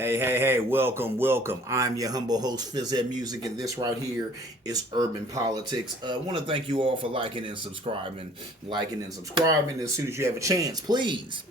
Hey, welcome. I'm your humble host, Phys Music, and this right here is Urban Politics. I want to thank you all for liking and subscribing. As soon as you have a chance, please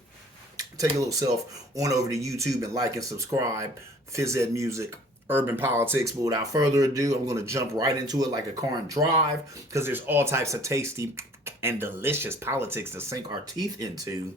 take a little self on over to YouTube and like and subscribe. Phys Music, Urban Politics. But without further ado, I'm going to jump right into it like a car and drive because there's all types of tasty and delicious politics to sink our teeth into.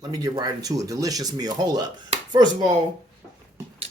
Let me get right into it. Delicious meal. Hold up. First of all,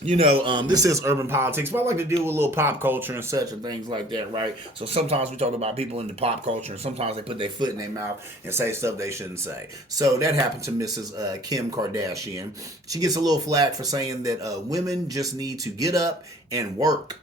this is urban politics, but I like to deal with a little pop culture and such and things like that, right? So sometimes we talk about people into pop culture, and sometimes they put their foot in their mouth and say stuff they shouldn't say. So that happened to Mrs. Kim Kardashian. She gets a little flack for saying that women just need to get up and work.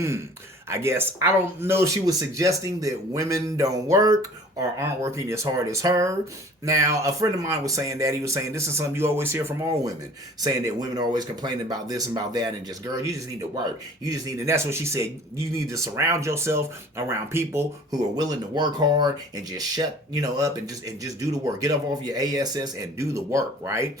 I guess I don't know if she was suggesting that women don't work or aren't working as hard as her. Now, a friend of mine was saying that. He was saying this is something you always hear from all women, saying that women are always complaining about this and about that, and just, girl, you just need to work. You just need, and that's what she said. You need to surround yourself around people who are willing to work hard and just shut, up and just do the work. Get up off your ass and do the work, right?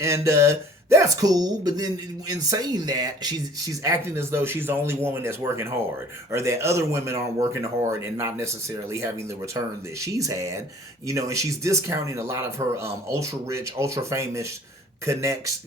And that's cool, but then in saying that, she's acting as though she's the only woman that's working hard, or that other women aren't working hard and not necessarily having the return that she's had, and she's discounting a lot of her ultra rich, ultra famous connections,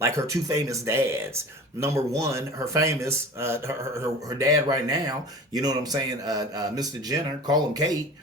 like her two famous dads. Number one, her famous, her dad right now, you know what I'm saying, Mr. Jenner, call him Kate.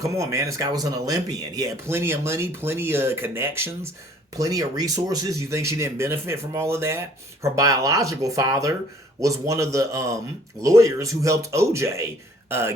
Come on, man. This guy was an Olympian. He had plenty of money, plenty of connections, plenty of resources. You think she didn't benefit from all of that? Her biological father was one of the lawyers who helped OJ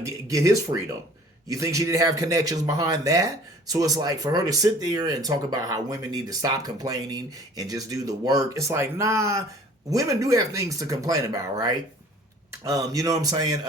get his freedom. You think she didn't have connections behind that? So it's like for her to sit there and talk about how women need to stop complaining and just do the work. It's like, nah, women do have things to complain about, right? You know what I'm saying?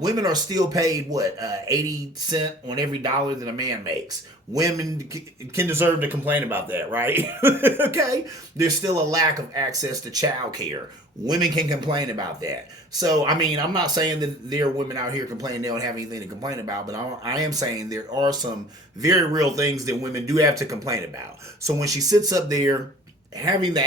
Women are still paid 80 cents on every dollar that a man makes. Women can deserve to complain about that, right? Okay, there's still a lack of access to child care. Women can complain about that. So I mean, I'm not saying that there are women out here complaining they don't have anything to complain about, but I am saying there are some very real things that women do have to complain about. So when she sits up there having the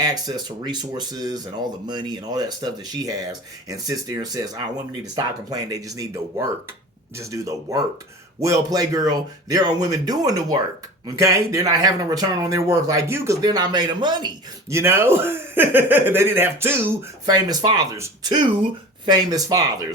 access to resources and all the money and all that stuff that she has and sits there and says, women need to stop complaining, they just need to work. Just do the work. Well, Playgirl, there are women doing the work, okay? They're not having a return on their work like you because they're not made of money, They didn't have two famous fathers,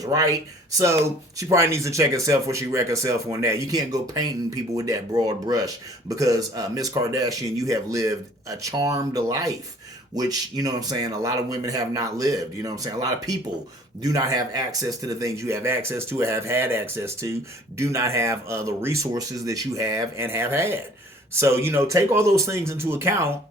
right? So she probably needs to check herself before she wreck herself on that. You can't go painting people with that broad brush because Miss Kardashian, you have lived a charmed life, which, a lot of women have not lived. A lot of people do not have access to the things you have access to or have had access to, do not have the resources that you have and have had. So, take all those things into account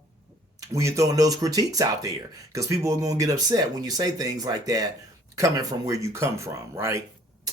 when you're throwing those critiques out there because people are going to get upset when you say things like that coming from where you come from, right?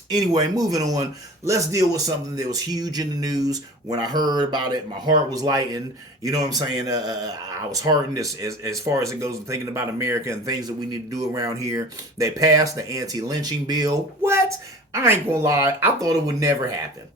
Anyway, moving on, let's deal with something that was huge in the news. When I heard about it, my heart was lightened. You know what I'm saying? I was heartened as far as it goes thinking about America and things that we need to do around here. They passed the anti-lynching bill. What? I ain't gonna lie. I thought it would never happen.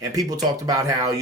And people talked about how,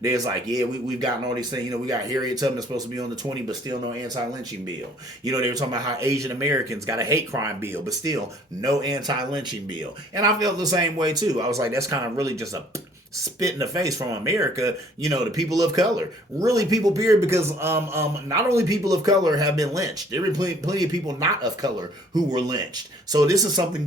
there's like, yeah, we've gotten all these things. We got Harriet Tubman that's supposed to be on the 20, but still no anti-lynching bill. They were talking about how Asian Americans got a hate crime bill, but still no anti-lynching bill. And I felt the same way too. I was like, that's kind of really just a spit in the face from America, the people of color. Really people, period, because not only people of color have been lynched, there were plenty of people not of color who were lynched. So this is something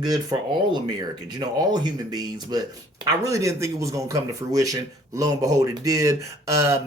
good for all Americans, all human beings, but I really didn't think it was going to come to fruition. Lo and behold, it did.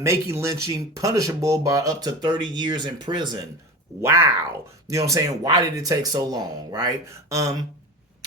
Making lynching punishable by up to 30 years in prison. Wow. You know what I'm saying? Why did it take so long, right?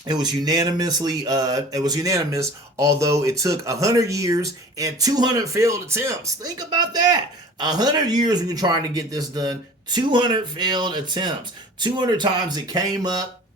It was unanimous, although it took 100 years and 200 failed attempts. Think about that. 100 years we were trying to get this done. 200 failed attempts. 200 times it came up.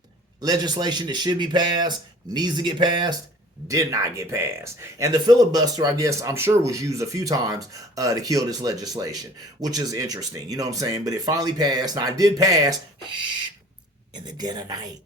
Legislation that should be passed, needs to get passed, did not get passed. And the filibuster, I guess, I'm sure was used a few times to kill this legislation, which is interesting. You know what I'm saying? But it finally passed. Now, it did pass in the dead of night.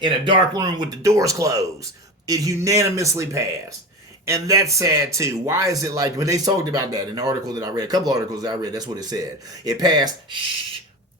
In a dark room with the doors closed. It unanimously passed. And that's sad too. Why is it like when they talked about that in the article that I read, a couple articles that I read, that's what it said. It passed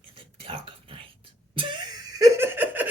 in the dark of night.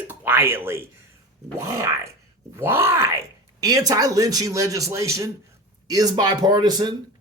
Quietly. Why? Why? Anti-lynching legislation is bipartisan.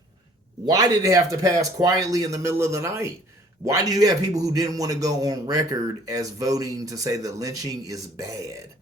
Why did it have to pass quietly in the middle of the night? Why did you have people who didn't want to go on record as voting to say that lynching is bad?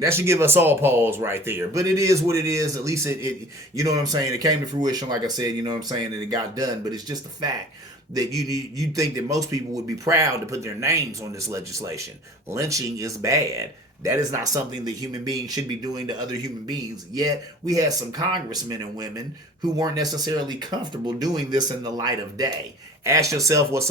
That should give us all pause right there. But it is what it is. At least it you know what I'm saying? It came to fruition, like I said, you know what I'm saying, and it got done. But it's just the fact that you think that most people would be proud to put their names on this legislation. Lynching is bad. That is not something that human beings should be doing to other human beings. Yet we had some congressmen and women who weren't necessarily comfortable doing this in the light of day. Ask yourself what's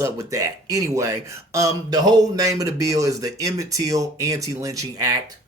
up with that. Anyway, the whole name of the bill is the Emmett Till Anti-Lynching Act.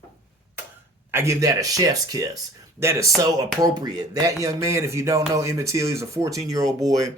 I give that a chef's kiss. That is so appropriate. That young man, if you don't know Emmett Till, he's a 14-year-old boy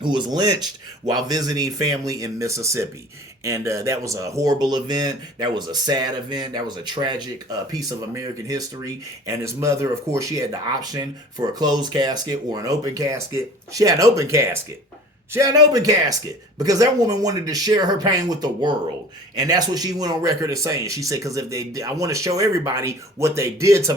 who was lynched while visiting family in Mississippi. And that was a horrible event. That was a sad event. That was a tragic piece of American history. And his mother, of course, she had the option for a closed casket or an open casket. She had an open casket. She had an open casket because that woman wanted to share her pain with the world. And that's what she went on record as saying. She said, because I want to show everybody what they did to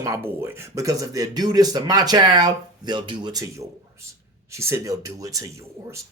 my boy. Because if they do this to my child, they'll do it to yours. She said they'll do it to yours.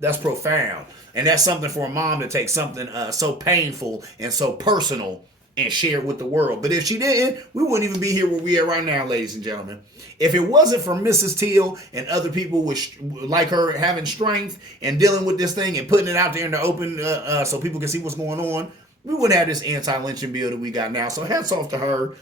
That's profound. And that's something for a mom to take something so painful and so personal and share it with the world. But if she didn't, we wouldn't even be here where we are right now, ladies and gentlemen. If it wasn't for Mrs. Till and other people like her having strength and dealing with this thing and putting it out there in the open so people can see what's going on, we wouldn't have this anti-lynching bill that we got now. So hats off to her.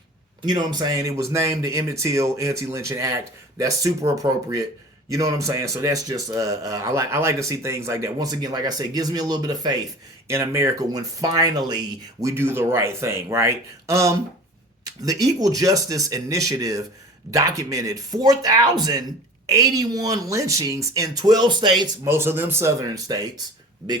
You know what I'm saying? It was named the Emmett Till Anti-Lynching Act. That's super appropriate. You know what I'm saying? So that's just I like to see things like that. Once again, like I said, it gives me a little bit of faith in America when finally we do the right thing, right? The Equal Justice Initiative documented 4,081 lynchings in 12 states, most of them southern states. Big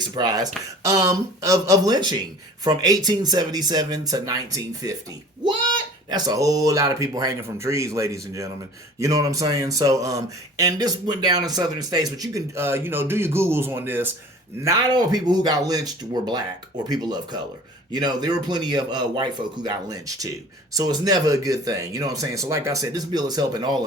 surprise, of lynching from 1877 to 1950. What? That's a whole lot of people hanging from trees, ladies and gentlemen. You know what I'm saying? So, and this went down in southern states, but you can, do your Googles on this. Not all people who got lynched were black or people of color. You know, there were plenty of white folk who got lynched too. So it's never a good thing. You know what I'm saying? So like I said, this bill is helping all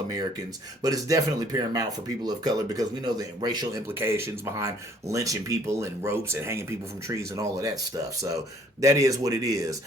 Americans, but it's definitely paramount for people of color because we know the racial implications behind lynching people and ropes and hanging people from trees and all of that stuff. So that is what it is.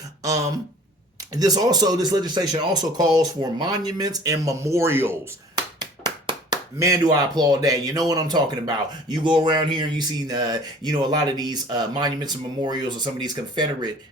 This legislation also calls for monuments and memorials. Man, do I applaud that. You know what I'm talking about. You go around here and you see, a lot of these monuments and memorials of some of these Confederate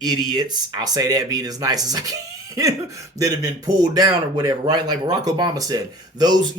idiots, I'll say that being as nice as I can, that have been pulled down or whatever, right? Like Barack Obama said, those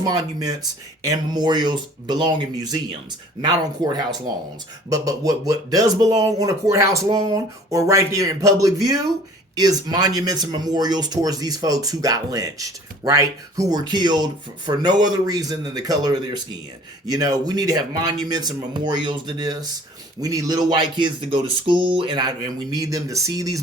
monuments and memorials belong in museums, not on courthouse lawns. But what does belong on a courthouse lawn or right there in public view is monuments and memorials towards these folks who got lynched, right? Who were killed for no other reason than the color of their skin. You know, we need to have monuments and memorials to this. We need little white kids to go to school and we need them to see these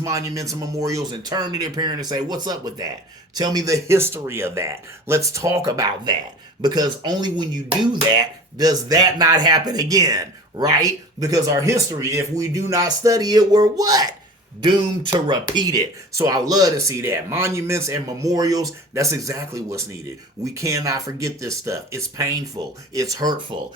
monuments and memorials and turn to their parent and say, what's up with that? Tell me the history of that. Let's talk about that. Because only when you do that, does that not happen again, right? Because our history, if we do not study it, we're what? Doomed to repeat it. So I love to see that. Monuments and memorials, that's exactly what's needed. We cannot forget this stuff. It's painful. It's hurtful.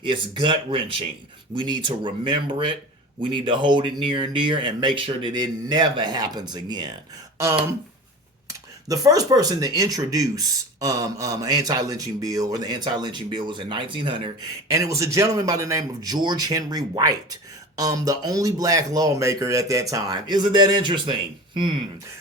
It's gut-wrenching. We need to remember it. We need to hold it near and dear and make sure that it never happens again. The first person to introduce an anti-lynching bill or the anti-lynching bill was in 1900, and it was a gentleman by the name of George Henry White. The only black lawmaker at that time. Isn't that interesting?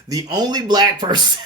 The only black person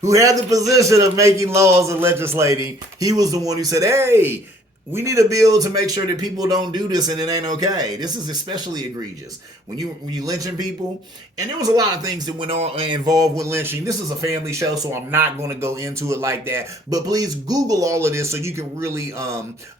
who had the position of making laws and legislating, he was the one who said, hey, We need a bill to make sure that people don't do this and it ain't okay. This is especially egregious when you lynching people. And there was a lot of things that went on involved with lynching. This is a family show, so I'm not going to go into it like that. But please Google all of this so you can really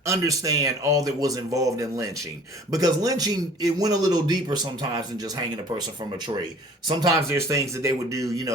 understand all that was involved in lynching. Because lynching, it went a little deeper sometimes than just hanging a person from a tree. Sometimes there's things that they would do, in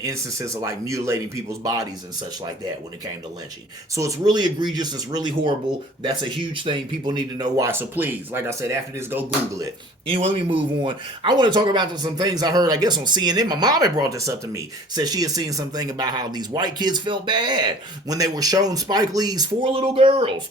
instances of like mutilating people's bodies and such like that when it came to lynching. So it's really egregious. It's really horrible. That's a huge thing. People need to know why. So please, like I said, after this, go Google it. Anyway, let me move on. I want to talk about some things I heard, I guess, on CNN. My mom had brought this up to me. Said she had seen something about how these white kids felt bad when they were shown Spike Lee's Four Little Girls.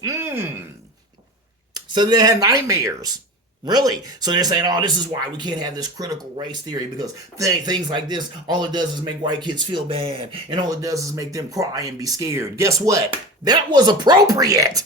So they had nightmares. Really? So they're saying, oh, this is why we can't have this critical race theory because things like this, all it does is make white kids feel bad and all it does is make them cry and be scared. Guess what? That was appropriate.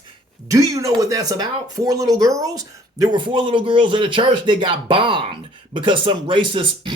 Do you know what that's about? Four little girls? There were four little girls at a church that got bombed because some racist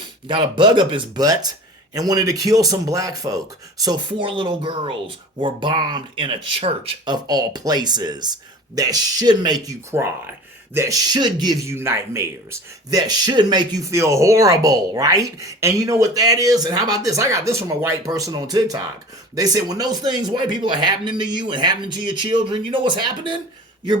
got a bug up his butt and wanted to kill some black folk. So four little girls were bombed in a church of all places. That should make you cry. That should give you nightmares. That should make you feel horrible, right? And you know what that is? And how about this? I got this from a white person on TikTok. They said when those things, white people, are happening to you and happening to your children, you know what's happening? You're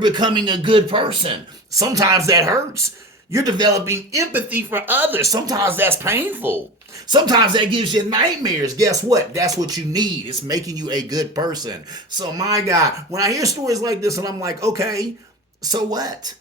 becoming a good person. Sometimes that hurts. You're developing empathy for others. Sometimes that's painful. Sometimes that gives you nightmares. Guess what? That's what you need. It's making you a good person. So my God, when I hear stories like this and I'm like, okay, so what?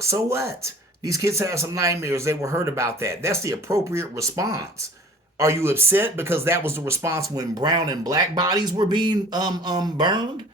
So what? These kids had some nightmares. They were hurt about that. That's the appropriate response. Are you upset because that was the response when brown and black bodies were being burned?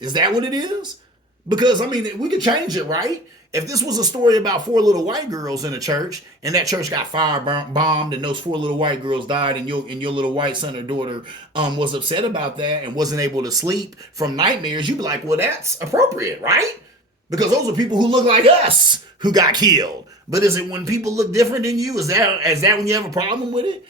Is that what it is? Because I mean, we could change it, right? If this was a story about four little white girls in a church and that church got bombed and those four little white girls died and your little white son or daughter was upset about that and wasn't able to sleep from nightmares, you'd be like, well, that's appropriate, right? Because those are people who look like us who got killed. But is it when people look different than you? Is that when you have a problem with it?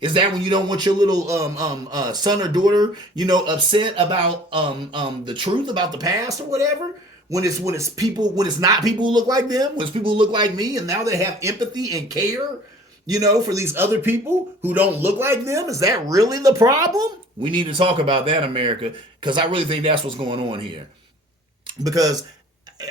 Is that when you don't want your little son or daughter, upset about the truth about the past or whatever? When it's not people who look like them, when it's people who look like me, and now they have empathy and care, for these other people who don't look like them? Is that really the problem? We need to talk about that, America, because I really think that's what's going on here. Because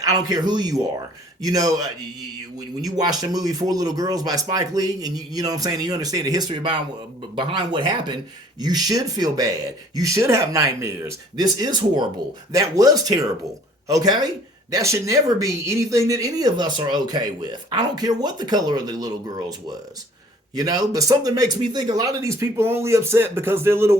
I don't care who you are. When you watch the movie Four Little Girls by Spike Lee and you know what I'm saying, and you understand the history behind what happened, you should feel bad. You should have nightmares. This is horrible. That was terrible. Okay? That should never be anything that any of us are okay with. I don't care what the color of the little girls was. But something makes me think a lot of these people are only upset because their little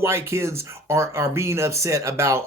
white kids are being upset about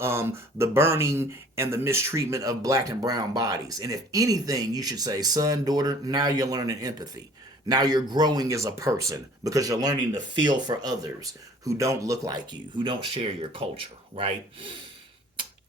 the burning and the mistreatment of black and brown bodies. And if anything, you should say, son, daughter, now you're learning empathy. Now you're growing as a person because you're learning to feel for others who don't look like you, who don't share your culture, right?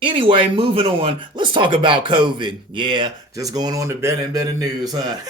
Anyway, moving on. Let's talk about COVID. Yeah, just going on to better and better news, huh?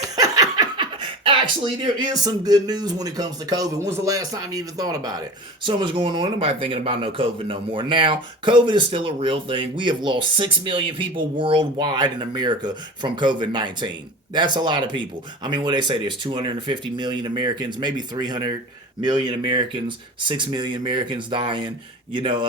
Actually, there is some good news when it comes to COVID. When's the last time you even thought about it? So much going on. Nobody thinking about no COVID no more. Now, COVID is still a real thing. We have lost 6 million people worldwide in America from COVID-19. That's a lot of people. I mean, what they say, there's 250 million Americans, maybe 300 million Americans, 6 million Americans dying,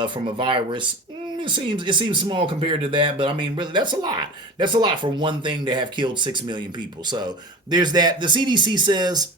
from a virus. It seems small compared to that, but I mean, really, that's a lot. That's a lot for one thing to have killed 6 million people. So there's that. The CDC says,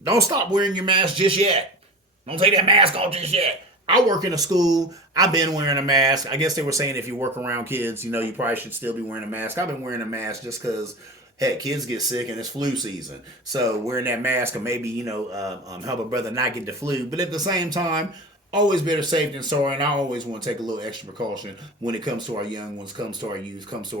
don't stop wearing your mask just yet. Don't take that mask off just yet. I work in a school. I've been wearing a mask. I guess they were saying if you work around kids, you probably should still be wearing a mask. I've been wearing a mask just because, heck, kids get sick and it's flu season. So wearing that mask or maybe, help a brother not get the flu. But at the same time, always better safe than sorry, and I always want to take a little extra precaution when it comes to our young ones, comes to our youth, comes to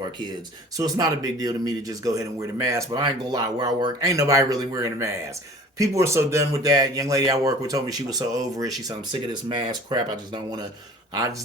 our kids. So it's not a big deal to me to just go ahead and wear the mask, but I ain't gonna lie, where I work, ain't nobody really wearing a mask. People are so done with that. Young lady I work with told me she was so over it. She said, I'm sick of this mask crap. I just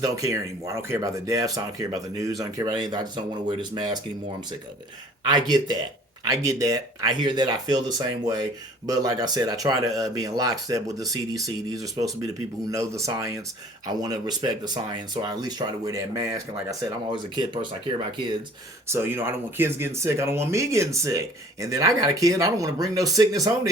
don't care anymore. I don't care about the deaths. I don't care about the news. I don't care about anything. I just don't want to wear this mask anymore. I'm sick of it. I get that. I get that. I hear that. I feel the same way. But like I said, I try to be in lockstep with the CDC. These are supposed to be the people who know the science. I want to respect the science, so I at least try to wear that mask. And like I said, I'm always a kid person. I care about kids. So, I don't want kids getting sick. I don't want me getting sick. And then I got a kid. I don't want to bring no sickness home to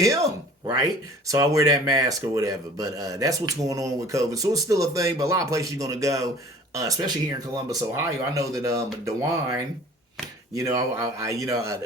him, right? So I wear that mask or whatever. But that's what's going on with COVID. So it's still a thing, but a lot of places you're going to go, especially here in Columbus, Ohio. I know that DeWine,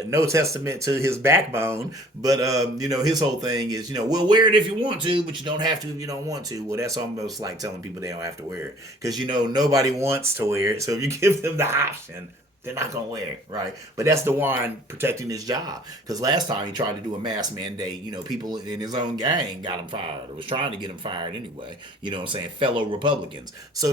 no testament to his backbone, but his whole thing is, we'll wear it if you want to, but you don't have to if you don't want to. Well, that's almost like telling people they don't have to wear it because nobody wants to wear it. So if you give them the option, they're not gonna wear it, right? But that's DeWine protecting his job because last time he tried to do a mask mandate, people in his own gang got him fired or was trying to get him fired anyway. You know what I'm saying? Fellow Republicans. So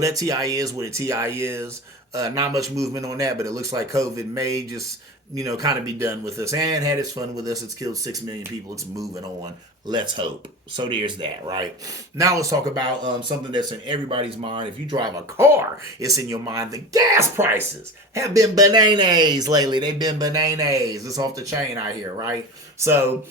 that TI is what a TI is. Not much movement on that, but it looks like COVID may just, kind of be done with us and had its fun with us. It's killed 6 million people. It's moving on. Let's hope. So there's that, right? Now let's talk about something that's in everybody's mind. If you drive a car, it's in your mind. The gas prices have been bananas lately. They've been bananas. It's off the chain out here, right? So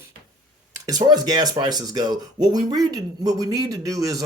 as far as gas prices go, what we need to do is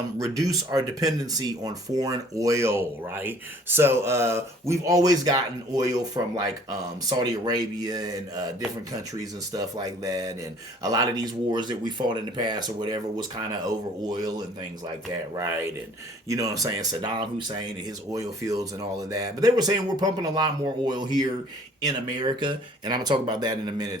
reduce our dependency on foreign oil, right? So we've always gotten oil from like Saudi Arabia and different countries and stuff like that, and a lot of these wars that we fought in the past or whatever was kind of over oil and things like that, right? And you know what I'm saying, Saddam Hussein and his oil fields and all of that. But they were saying we're pumping a lot more oil here in America, and I'm gonna talk about that in a minute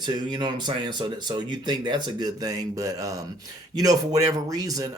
too. You know what I'm saying? So you think that's a good thing, but for whatever reason,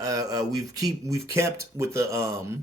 we've kept with the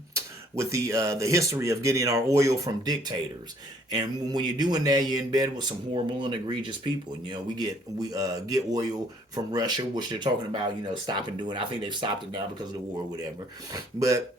history of getting our oil from dictators. And when you're doing that, you're in bed with some horrible and egregious people. We get oil from Russia, which they're talking about, stopping doing. I think they've stopped it now because of the war or whatever. But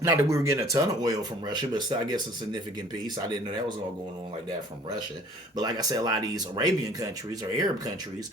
not that we were getting a ton of oil from Russia, but still, I guess a significant piece. I didn't know that was all going on like that from Russia. But like I said, a lot of these Arabian countries or Arab countries,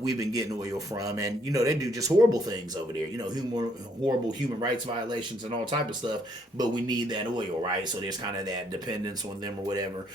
we've been getting oil from, and they do just horrible things over there. Horrible human rights violations and all type of stuff. But we need that oil, right? So there's kind of that dependence on them or whatever.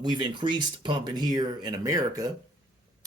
We've increased pumping here in America.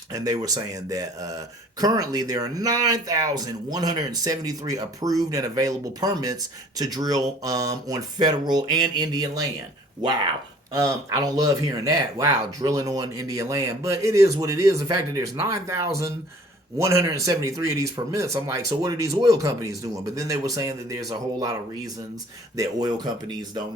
And they were saying that currently there are 9,173 approved and available permits to drill on federal and Indian land. Wow. I don't love hearing that. Wow, drilling on Indian land. But it is what it is. The fact that there's 9,173 of these permits, I'm like, so what are these oil companies doing? But then they were saying that there's a whole lot of reasons that oil companies don't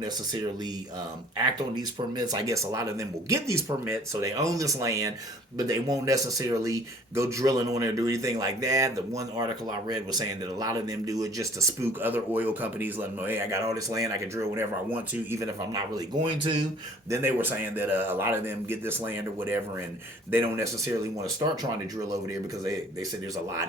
necessarily act on these permits. I guess a lot of them will get these permits, so they own this land, but they won't necessarily go drilling on it or do anything like that. The one article I read was saying that a lot of them do it just to spook other oil companies, let them know, hey, I got all this land, I can drill whenever I want to, even if I'm not really going to. Then they were saying that a lot of them get this land or whatever, and they don't necessarily want to start trying to drill over there because they said there's a lot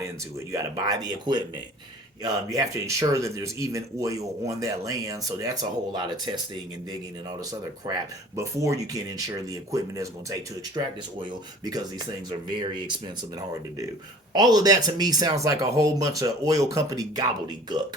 into it. You got to buy the equipment. You have to ensure that there's even oil on that land, so that's a whole lot of testing and digging and all this other crap before you can ensure the equipment is going to take to extract this oil, because these things are very expensive and hard to do. All of that to me sounds like a whole bunch of oil company gobbledygook.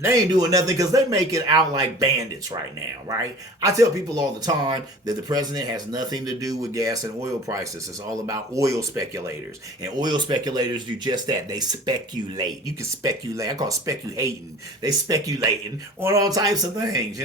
They ain't doing nothing because they make it out like bandits right now, right? I tell people all the time that the president has nothing to do with gas and oil prices. It's all about oil speculators. And oil speculators do just that. They speculate. You can speculate. I call it speculating. They speculating on all types of things,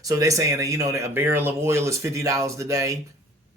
So they're saying that, a barrel of oil is $50 today.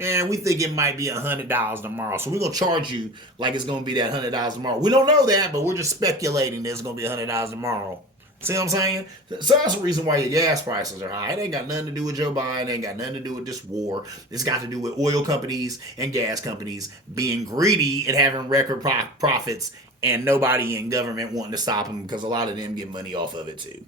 And we think it might be $100 tomorrow. So we're going to charge you like it's going to be that $100 tomorrow. We don't know that, but we're just speculating that it's going to be $100 tomorrow. See what I'm saying? So that's the reason why your gas prices are high. It ain't got nothing to do with Joe Biden. It ain't got nothing to do with this war. It's got to do with oil companies and gas companies being greedy and having record profits, and nobody in government wanting to stop them because a lot of them get money off of it too.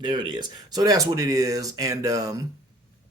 There it is. So that's what it is. And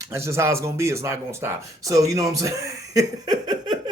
that's just how it's going to be. It's not going to stop. So, you know what I'm saying?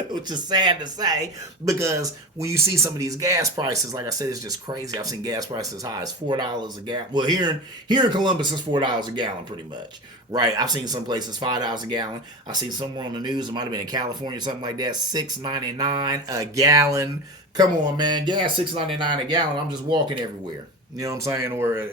Which is sad to say, because when you see some of these gas prices, like I said, it's just crazy. I've seen gas prices as high as $4 a gallon. Well, here in Columbus, it's $4 a gallon pretty much, right? I've seen some places $5 a gallon. I seen somewhere on the news, it might have been in California, something like that, $6.99 a gallon. Come on, man, gas $6.99 a gallon. I'm just walking everywhere. You know what I'm saying? Or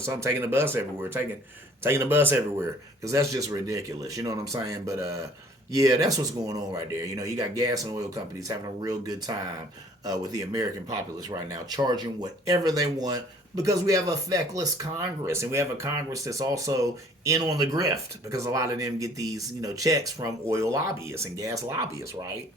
so I'm taking the bus everywhere, taking the bus everywhere, because that's just ridiculous. You know what I'm saying? But Yeah, that's what's going on right there. You got gas and oil companies having a real good time with the American populace right now, charging whatever they want because we have a feckless Congress, and we have a Congress that's also in on the grift because a lot of them get these, checks from oil lobbyists and gas lobbyists, right?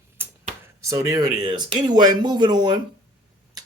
So there it is. Anyway, moving on.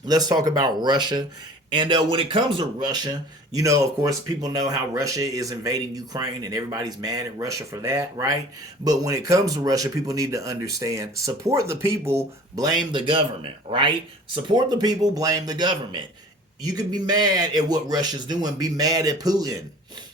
Let's talk about Russia. And when it comes to Russia, of course, people know how Russia is invading Ukraine and everybody's mad at Russia for that, right? But when it comes to Russia, people need to understand support the people, blame the government, right? Support the people, blame the government. You could be mad at what Russia's doing, be mad at Putin,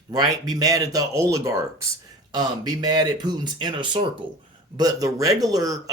right? Be mad at the oligarchs, be mad at Putin's inner circle. But the regular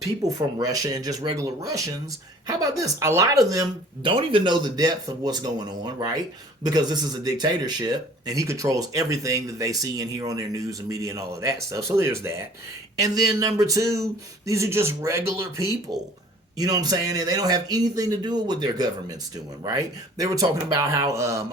people from Russia and just regular Russians, how about this? A lot of them don't even know the depth of what's going on, right? Because this is a dictatorship and he controls everything that they see and hear on their news and media and all of that stuff. So there's that. And then number two, these are just regular people. You know what I'm saying? And they don't have anything to do with what their government's doing, right? They were talking about how,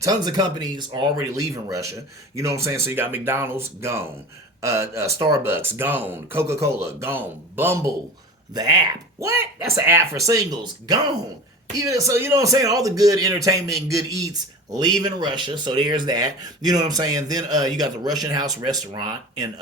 tons of companies are already leaving Russia. You know what I'm saying? So you got McDonald's, gone. Starbucks, gone. Coca-Cola, gone. Bumble, the app. What? That's an app for singles. Gone. Even so, you know what I'm saying? All the good entertainment and good eats leaving Russia. So there's that. You know what I'm saying? Then you got the Russian House restaurant in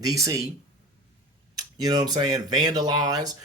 DC. You know what I'm saying? Vandalized.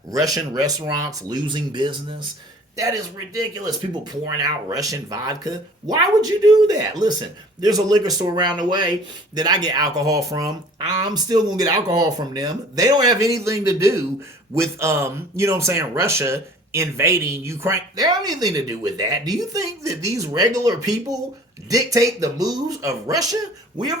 Russian restaurants losing business. That is ridiculous. People pouring out Russian vodka. Why would you do that? Listen, there's a liquor store around the way that I get alcohol from. I'm still going to get alcohol from them. They don't have anything to do with, Russia invading Ukraine. They don't have anything to do with that. Do you think that these regular people dictate the moves of Russia? I've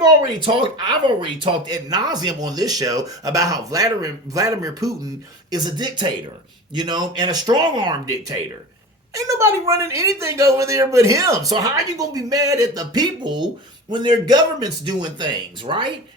already talked ad nauseum on this show about how Vladimir Putin is a dictator, and a strong-arm dictator. Ain't nobody running anything over there but him. So how are you going to be mad at the people when their government's doing things, right?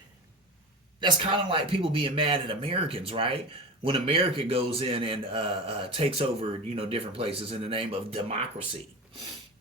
That's kind of like people being mad at Americans, right? When America goes in and takes over, different places in the name of democracy,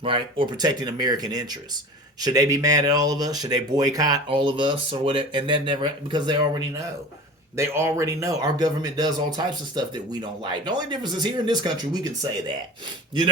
right? Or protecting American interests. Should they be mad at all of us? Should they boycott all of us or whatever? And then never, because they already know. They already know our government does all types of stuff that we don't like. The only difference is here in this country, we can say that. We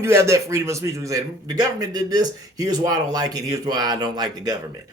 do have that freedom of speech. We say, the government did this. Here's why I don't like it. Here's why I don't like the government.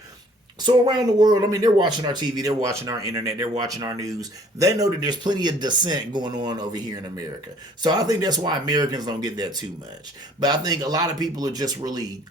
So around the world, they're watching our TV, they're watching our internet, they're watching our news. They know that there's plenty of dissent going on over here in America. So I think that's why Americans don't get that too much. But I think a lot of people are just really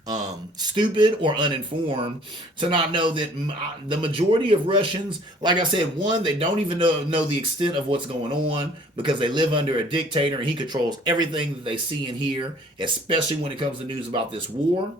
stupid or uninformed to not know that the majority of Russians, like I said, one, they don't even know the extent of what's going on because they live under a dictator and he controls everything that they see and hear, especially when it comes to news about this war.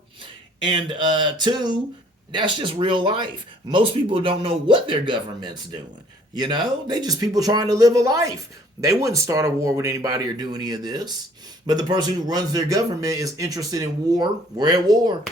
And two, that's just real life. Most people don't know what their government's doing. They just people trying to live a life. They wouldn't start a war with anybody or do any of this. But the person who runs their government is interested in war. We're at war.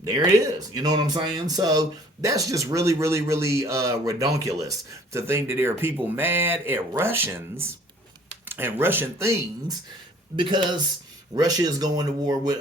There it is. You know what I'm saying? So that's just really, really, really redonkulous to think that there are people mad at Russians and Russian things because Russia is going to war with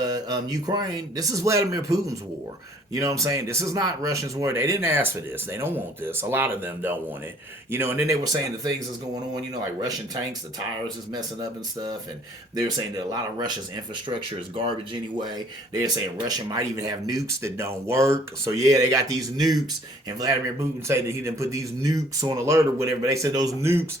Ukraine. This is Vladimir Putin's war. You know what I'm saying? This is not Russia's war. They didn't ask for this. They don't want this. A lot of them don't want it. And then they were saying the things that's going on, like Russian tanks, the tires is messing up and stuff. And they were saying that a lot of Russia's infrastructure is garbage anyway. They were saying Russia might even have nukes that don't work. So yeah, they got these nukes. And Vladimir Putin said that he didn't put these nukes on alert or whatever. But they said those nukes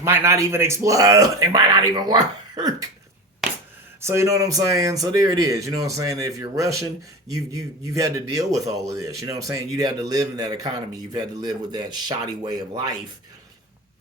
might not even explode. They might not even work. So you know what I'm saying? So there it is. You know what I'm saying? If you're Russian, you've had to deal with all of this. You know what I'm saying? You've had to live in that economy. You've had to live with that shoddy way of life.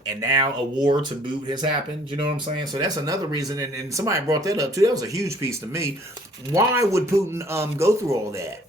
And now a war to boot has happened. You know what I'm saying? So that's another reason. And somebody brought that up too. That was a huge piece to me. Why would Putin go through all that?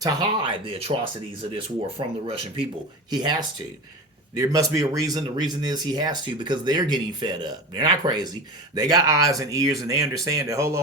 To hide the atrocities of this war from the Russian people. He has to. There must be a reason. The reason is he has to because they're getting fed up. They're not crazy. They got eyes and ears and they understand that, hold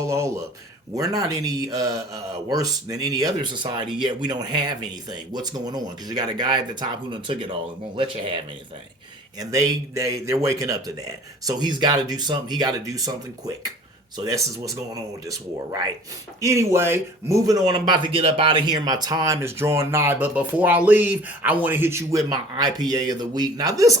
up. We're not any worse than any other society, yet we don't have anything. What's going on? Because you got a guy at the top who done took it all and won't let you have anything. And they're waking up to that. So he's got to do something. He got to do something quick. So this is what's going on with this war, right? Anyway, moving on. I'm about to get up out of here. My time is drawing nigh. But before I leave, I want to hit you with my IPA of the week. Now, this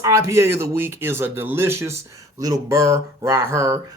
IPA of the week is a delicious little burr right here.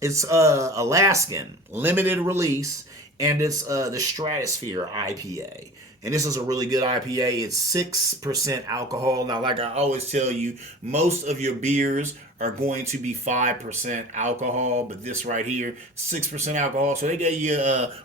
It's Alaskan, limited release, and it's the Stratosphere IPA. And this is a really good IPA. It's 6% alcohol. Now, like I always tell you, most of your beers are going to be 5% alcohol, but this right here, 6% alcohol. So they gave you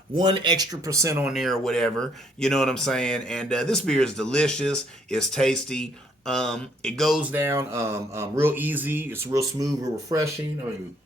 1 extra percent on there or whatever. You know what I'm saying? And this beer is delicious. It's tasty. It goes down real easy. It's real smooth, real refreshing. I mean,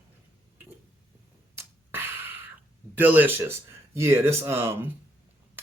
delicious. Yeah, this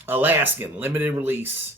Alaskan limited release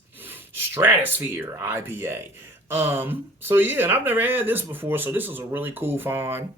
Stratosphere IPA. So yeah, and I've never had this before, so this is a really cool find.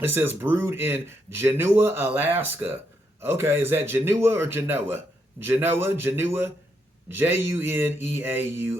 It says brewed in Genoa, Alaska. Okay, is that Genoa or Genoa? Genoa, Juneau,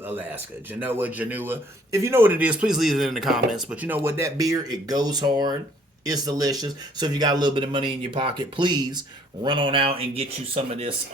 Alaska. Genoa. If you know what it is, please leave it in the comments. But you know what? That beer, it goes hard. It's delicious. So if you got a little bit of money in your pocket, please run on out and get you some of this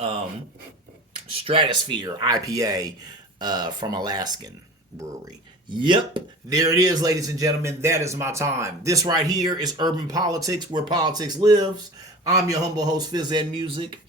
Stratosphere IPA from Alaskan Brewery. Yep, there it is, ladies and gentlemen. That is my time. This right here is Urban Politics, where politics lives. I'm your humble host, Fizz Ed Music.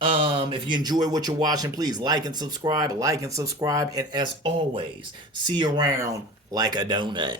If you enjoy what you're watching, please like and subscribe. And as always, see you around like a donut.